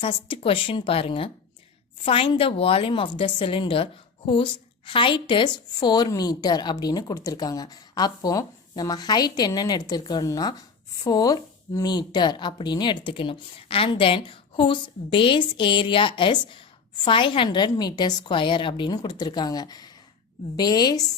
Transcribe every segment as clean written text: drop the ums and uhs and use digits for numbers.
First question பாருங்க. Find the volume of the cylinder whose height is 4 meter அப்படின்னு கொடுத்துருக்காங்க. அப்போ நம்ம height என்னன்னு எடுத்துக்கணும்னா 4 meter அப்படின்னு எடுத்துக்கணும். And then whose base area is 500 meter square அப்படின்னு கொடுத்துருக்காங்க. Base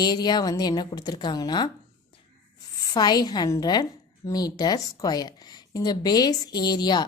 area வந்து என்ன கொடுத்துருக்காங்கன்னா 500 meter square. இந்த base area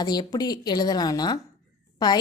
அது எப்படி எழுதலாம்னா பை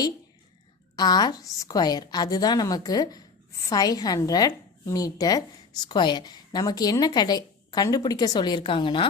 ஆர் ஸ்கொயர். அதுதான் நமக்கு 500 மீட்டர் ஸ்கொயர். நமக்கு என்ன கண்டுபிடிக்க சொல்லியிருக்காங்கன்னா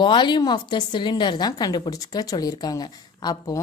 வால்யூம் ஆஃப் த சிலிண்டர் தான் கண்டுபிடிக்க சொல்லியிருக்காங்க. அப்போ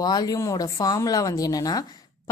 வால்யூமோட ஃபார்முலா வந்து என்னன்னா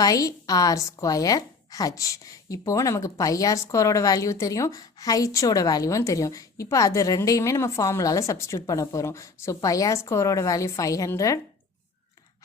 பை ஆர் ஸ்கொயர் ஹச். இப்போது நமக்கு பை ஆர் ஸ்கொயரோட வேல்யூ தெரியும், ஹைச்சோட வேல்யூவும் தெரியும். இப்போ அது ரெண்டையுமே நம்ம ஃபார்முலாவில் சப்ஸ்டியூட் பண்ண போகிறோம். ஸோ பை ஆர் ஸ்கொயரோட வேல்யூ 500,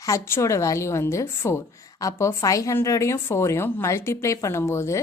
ஹச்சோட வேல்யூ வந்து 4. அப்போ 500யும் 4யும் மல்டிப்ளை பண்ணும்போது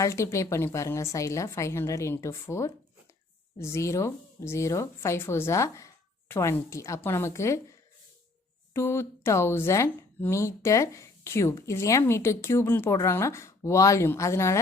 மல்டிப்ளை பண்ணி பாருங்கள் சைடில் 500 × 4 0 0 5 4 20. அப்போ நமக்கு 2000 மீட்டர் கியூப். இது ஏன் மீட்டர் கியூப்னு போடுறாங்கன்னா வால்யூம், அதனால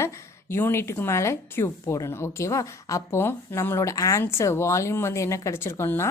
யூனிட்டுக்கு மேலே கியூப் போடணும். ஓகேவா? அப்போது நம்மளோட ஆன்சர் வால்யூம் வந்து என்ன கிடச்சிருக்கோம்னா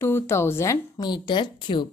2000 மீட்டர் கியூப்.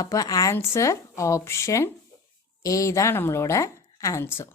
அப்போ ஆன்சர் ஆப்ஷன் ஏ தான் நம்மளோட ஆன்சர்.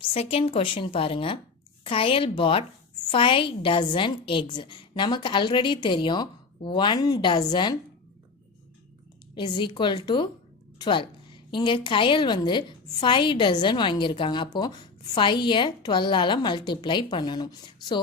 செகண்ட் கொஷின் பாருங்கள். கயல் பாட் 5 dozen எக்ஸ். நமக்கு ஆல்ரெடி தெரியும் 1 dozen is equal to 12. இங்கே கயல் வந்து 5 dozen வாங்கியிருக்காங்க. அப்போது 5ஐ 12ஆல் மல்டிப்ளை பண்ணணும். ஸோ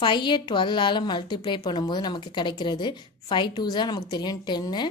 5ஐ 12ஆல் மல்டிப்ளை பண்ணும்போது நமக்கு கிடைக்கிறது 5 2s நமக்கு தெரியும் 10,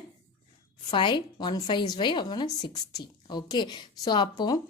5 1 5 is 5 அப்படின்னா 60. ஓகே, ஸோ அப்போது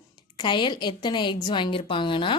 கயல் எத்தனை எக்ஸ் வாங்கியிருப்பாங்கன்னா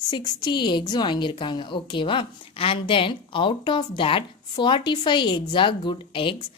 60 eggs வாங்கியிருக்காங்க. ஓகேவா? And then out of that 45 eggs are good eggs.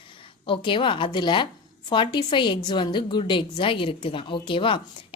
ஓகேவா? அதில் 45 eggs வந்து குட் எக்ஸாக இருக்குதான். ஓகேவா?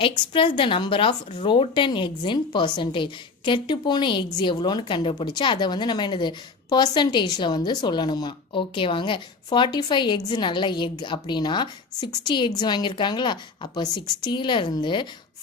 Express the number of rotten eggs in percentage. கெட்டுப்போன எக்ஸ் எவ்வளோன்னு கண்டுபிடிச்சு அதை வந்து நம்ம என்னது பர்சன்டேஜில் வந்து சொல்லணுமா. ஓகேவாங்க? 45 eggs நல்ல எக் அப்படின்னா 60 eggs வாங்கியிருக்காங்களா, அப்போ 60லேருந்து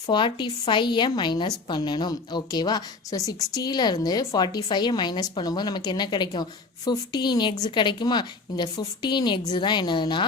45ஐ மைனஸ் பண்ணணும். ஓகேவா? ஸோ 60லேருந்து 45ஐ மைனஸ் பண்ணும்போது நமக்கு என்ன கிடைக்கும்? 15 eggs கிடைக்குமா? இந்த 15 eggs தான் என்னதுன்னா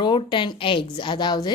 ரோட்டன் எக்ஸ், அதாவது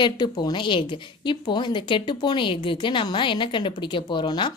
கெட்டுப்போன எக். இப்போது இந்த கெட்டுப்போன எக்குக்கு நம்ம என்ன கண்டுபிடிக்க போகிறோன்னா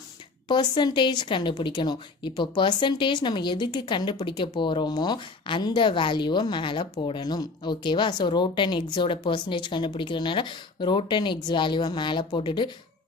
பர்சன்டேஜ் கண்டுபிடிக்கணும். இப்போ பர்சன்டேஜ் நம்ம எதுக்கு கண்டுபிடிக்க போகிறோமோ அந்த வேல்யூவை மேலே போடணும். ஓகேவா? ஸோ ரோட்டன் எக்ஸோட பர்சன்டேஜ் கண்டுபிடிக்கிறதுனால ரோட்டன் எக்ஸ் வேல்யூவை மேலே போட்டுட்டு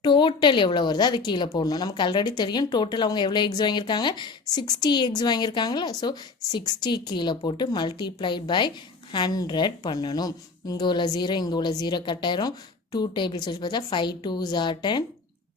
டோட்டல் எவ்வளோ வருதோ அது கீழே போடணும். நமக்கு ஆல்ரெடி தெரியும் டோட்டல் அவங்க எவ்வளோ எக்ஸ் வாங்கியிருக்காங்க, 60 eggs வாங்கியிருக்காங்களா. ஸோ 60 கீழே போட்டு மல்டிப்ளைட் பை 100 பண்ணணும். இங்கே உள்ள 0 இங்கே உள்ள 0 கட்டாயிரும். 2 டேபிள்ஸ் வச்சு பார்த்தா 5 2s are 10,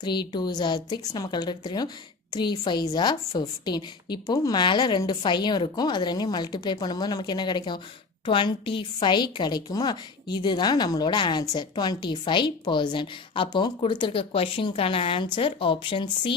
3 2s are 6. நமக்கு ஆல்ரெடி தெரியும் 3 5s are 15. இப்போது மேலே 2 5யும் இருக்கும், அது ரெண்டையும் மல்டிப்ளை பண்ணும்போது நமக்கு என்ன கிடைக்கும்? 25 கிடைக்குமா? இதுதான் நம்மளோட ஆன்சர் 25%. அப்போ கொடுத்துருக்க கொஷினுக்கான answer option C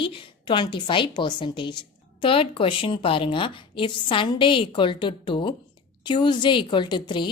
25%. Third question பாருங்கள். If Sunday equal to 2, Tuesday equal to 3,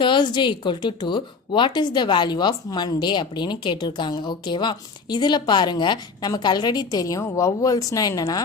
Thursday equal to 2, what is the value of Monday அப்படின்னு கேட்டிருக்காங்க. ஓகேவா? இதில் பாருங்கள் நமக்கு ஆல்ரெடி தெரியும் வவ்வல்ஸ்னால் என்னென்னா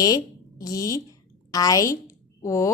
A, E, I, O,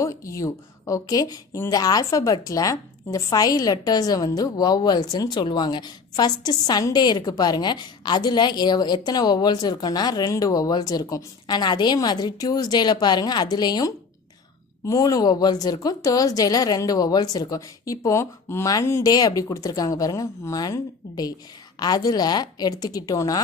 U. Okay, இந்த ஆல்ஃபபெட்டில் இந்த 5 லெட்டர்ஸை வந்து வவ்வல்ஸ்ன்னு சொல்லுவாங்க. ஃபஸ்ட்டு சண்டே இருக்குது பாருங்கள், அதில் எத்தனை வவ்வல்ஸ் இருக்குன்னா 2 வவ்வல்ஸ் இருக்கும். அண்ட் அதே மாதிரி டியூஸ்டேயில் பாருங்கள் அதுலேயும் 3 வவ்வல்ஸ் இருக்கும், தேர்ஸ்டேயில் 2 வவ்வல்ஸ் இருக்கும். இப்போது மண்டே அப்படி கொடுத்துருக்காங்க பாருங்கள், மண்டே அதில் எடுத்துக்கிட்டோன்னா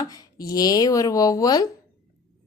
ஏ ஒரு வவ்வல்,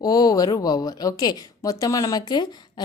ஓ ஒரு வவ்வல். ஓகே, மொத்தமாக நமக்கு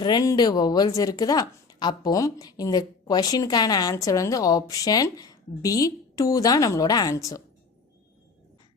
2 வவ்வல்ஸ் இருக்குதா. அப்போ இந்த கொஷினுக்கான ஆன்சர் வந்து ஆப்ஷன் பி 2 தான் நம்மளோட ஆன்சர்.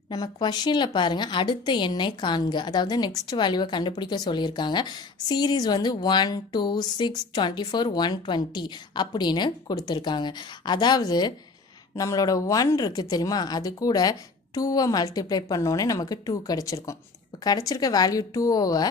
நம்ம கொஷினில் பாருங்கள் அடுத்த எண்ணை காண்க, அதாவது நெக்ஸ்ட் வேல்யூவை கண்டுபிடிக்க சொல்லியிருக்காங்க. சீரீஸ் வந்து 1 2 6 24 120 அப்படின்னு கொடுத்துருக்காங்க. அதாவது நம்மளோட 1 இருக்குது தெரியுமா, அது கூட 2வை மல்டிப்ளை பண்ணோன்னே நமக்கு 2 கிடச்சிருக்கும். இப்போ கிடச்சிருக்க வேல்யூ 2வை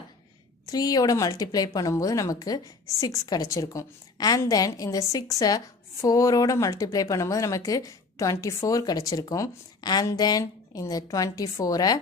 3யோட மல்டிப்ளை பண்ணும்போது நமக்கு 6 கிடச்சிருக்கும். அண்ட் தென் இந்த 6ஐ 4ஓட மல்டிப்ளை பண்ணும்போது நமக்கு 24 கிடச்சிருக்கும். அண்ட் தென் இந்த 24ஐ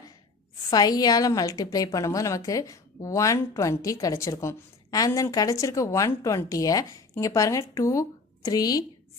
5ஆல் மல்டிப்ளை பண்ணும்போது நமக்கு 120 கிடச்சிருக்கும். அண்ட் தென் கிடச்சிருக்க 120ஐ இங்கே பாருங்கள் 2, 3,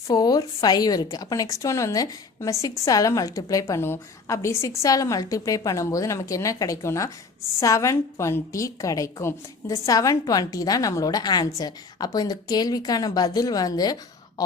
4, 5 இருக்குது. அப்போ நெக்ஸ்ட் ஒன் வந்து நம்ம 6ஆல் மல்டிப்ளை பண்ணுவோம். அப்படி 6ஆல் மல்டிப்ளை பண்ணும்போது நமக்கு என்ன கிடைக்கும்னா 720 கிடைக்கும். இந்த 720 தான் நம்மளோட ஆன்சர். அப்போ இந்த கேள்விக்கான பதில் வந்து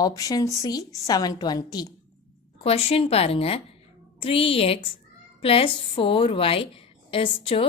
ஆப்ஷன் சி 720. கொஷின் பாருங்க, 3x plus 4y is to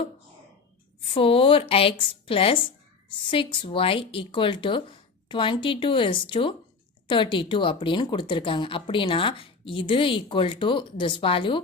4x plus 6y equal to 22 is to 32 அப்படின்னு கொடுத்துருக்காங்க. அப்படின்னா இது ஈக்குவல் டு திஸ் வேல்யூ,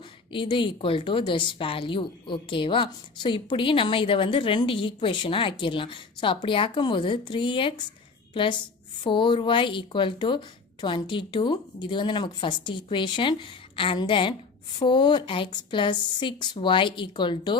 இது ஈக்குவல் டு திஸ் வேல்யூ. ஓகேவா? ஸோ இப்படி நம்ம இதை வந்து 2 ஈக்குவேஷனாக ஆக்கிடலாம். ஸோ அப்படி ஆக்கும்போது 3x plus 4y equal to 22, இது வந்து நமக்கு first equation. And then 4x plus 6y equal to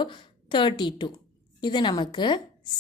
32, இது நமக்கு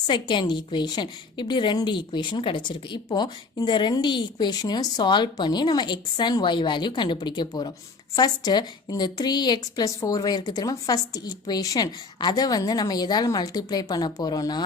செகண்ட் ஈக்குவேஷன். இப்படி 2 ஈக்குவேஷன் கிடச்சிருக்கு. இப்போது இந்த 2 ஈக்குவேஷனையும் சால்வ் பண்ணி நம்ம எக்ஸ் அண்ட் ஒய் வேல்யூ கண்டுபிடிக்க போகிறோம். ஃபஸ்ட்டு இந்த 3x ப்ளஸ் 4y இருக்குது தெரியுமா, ஃபஸ்ட் ஈக்குவேஷன். அதை வந்து நம்ம எதால் மல்டிப்ளை பண்ண போகிறோன்னா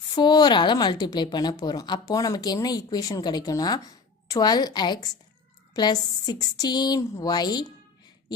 4ஆல் மல்டிப்ளை பண்ண போகிறோம். அப்போது நமக்கு என்ன ஈக்குவேஷன் கிடைக்கும்னா 12x plus 16y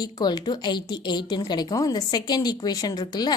equal to 88ன்னு கிடைக்கும். இந்த செகண்ட் ஈக்குவேஷன் இருக்குல்ல,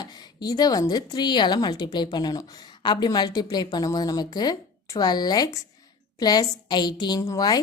இதை வந்து 3ஆல் மல்டிப்ளை பண்ணணும். அப்படி மல்டிப்ளை பண்ணும்போது நமக்கு 12x plus 18y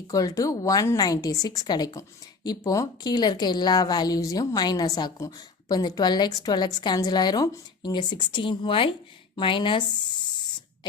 equal to 196 கிடைக்கும். இப்போது கீழே இருக்க எல்லா வேல்யூஸையும் மைனஸ் ஆக்கும். இப்போ இந்த 12x கேன்சல் ஆயிரும். இங்கே 16y மைனஸ்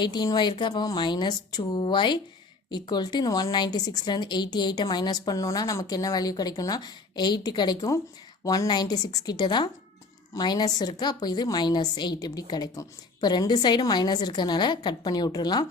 18y இருக்குது. அப்போ மைனஸ் 2y ஈக்குவல் டு இந்த 196லேருந்து 88ஐ மைனஸ் பண்ணோன்னா நமக்கு என்ன வேல்யூ கிடைக்கும்னா 8 கிடைக்கும். 196 கிட்ட தான் மைனஸ் இருக்குது. அப்போ இது -8 இப்படி கிடைக்கும். இப்போ 2 சைடும் மைனஸ் இருக்கிறதுனால கட் பண்ணி விட்டுறலாம்.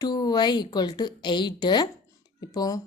2y equal to 8. இப்போது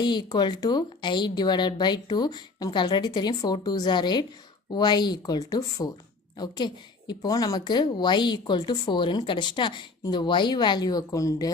y equal to 8 divided by 2, நமக்கு ஆல்ரெடி தெரியும் 4 2s are 8, y equal to 4. Okay, இப்போது நமக்கு y ஈக்குவல் டு 4ன்னு கிடச்சிட்டா இந்த y வேல்யூவை கொண்டு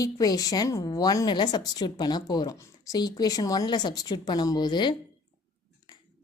ஈக்குவேஷன் 1ல் சப்ஸ்டியூட் பண்ண போகிறோம். ஸோ ஈக்குவேஷன் 1ல் சப்ஸ்டியூட் பண்ணும்போது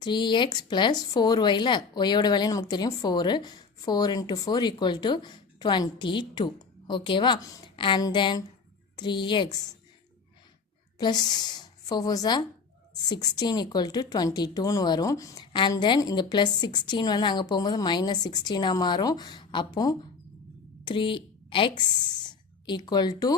3x ப்ளஸ் 4yல ஒய்யோட வேல்யூ நமக்கு தெரியும் 4, 4 into 4 ஈக்குவல் டு 22. ஓகேவா? And then 3x plus 4 4s are 16 equal to 22ன்னு வரும். அண்ட் தென் இந்த ப்ளஸ் 16 வந்து அங்கே போகும்போது -16ஆக மாறும். அப்போது 3x ஈக்குவல் டு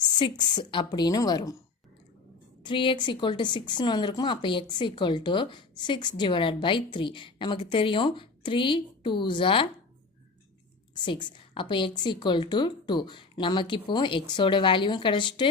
6 அப்படின்னு வரும். 3x ஈக்குவல் டு 6ன்னு வந்திருக்குமா, அப்போ x equal to 6 divided by 3. நமக்கு தெரியும் 3 2s are 6. அப்போ x ஈக்குவல் டு 2. நமக்கு இப்போது எக்ஸோட வேல்யூவும் கிடச்சிட்டு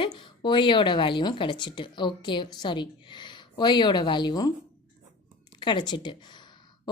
ஒய்யோட வேல்யூவும் கிடச்சிட்டு. ஓகே, சாரி, ஒய்யோட வேல்யூவும் கிடச்சிட்டு.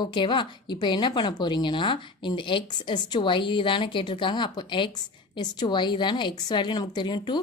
ஓகேவா? இப்போ என்ன பண்ண போகிறீங்கன்னா இந்த x is to y தானே கேட்டிருக்காங்க. அப்போ x is to y தானே, x வேல்யூ நமக்கு தெரியும் 2,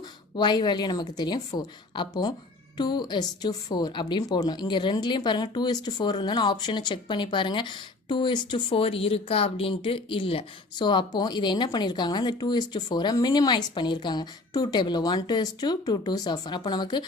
y வேல்யூ நமக்கு தெரியும் 4. அப்போது 2 is to 4 அப்படின்னு போடணும். இங்கே ரெண்டுலேயும் பாருங்கள் 2 is to 4 இருந்தாலும் ஆப்ஷனை செக் பண்ணி பாருங்கள் 2 is to 4 இருக்கா அப்படின்ட்டு இல்லை. ஸோ அப்போது இதை என்ன பண்ணியிருக்காங்கன்னா இந்த 2 is to 4ஐ மினிமைஸ் பண்ணியிருக்காங்க. 2 டேபிளில் 1 2 is to 2 2s are 4. அப்போ நமக்கு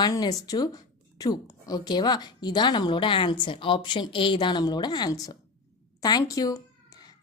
1 is to 2. ஓகேவா? இதான் நம்மளோட ஆன்சர். ஆப்ஷன் ஏ தான் நம்மளோட ஆன்சர். தேங்க்யூ.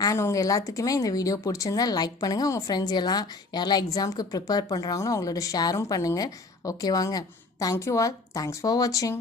அண்ட் உங்கள் எல்லாத்துக்குமே இந்த வீடியோ பிடிச்சிருந்தா லைக் பண்ணுங்கள். உங்கள் ஃப்ரெண்ட்ஸ் எல்லாம் யாரெல்லாம் எக்ஸாமுக்கு ப்ரிப்பேர் பண்ணுறாங்களோ அவங்களோட ஷேரும் பண்ணுங்கள். ஓகேவாங்க? Thank you all. தேங்க்ஸ் ஃபார் வாட்சிங்.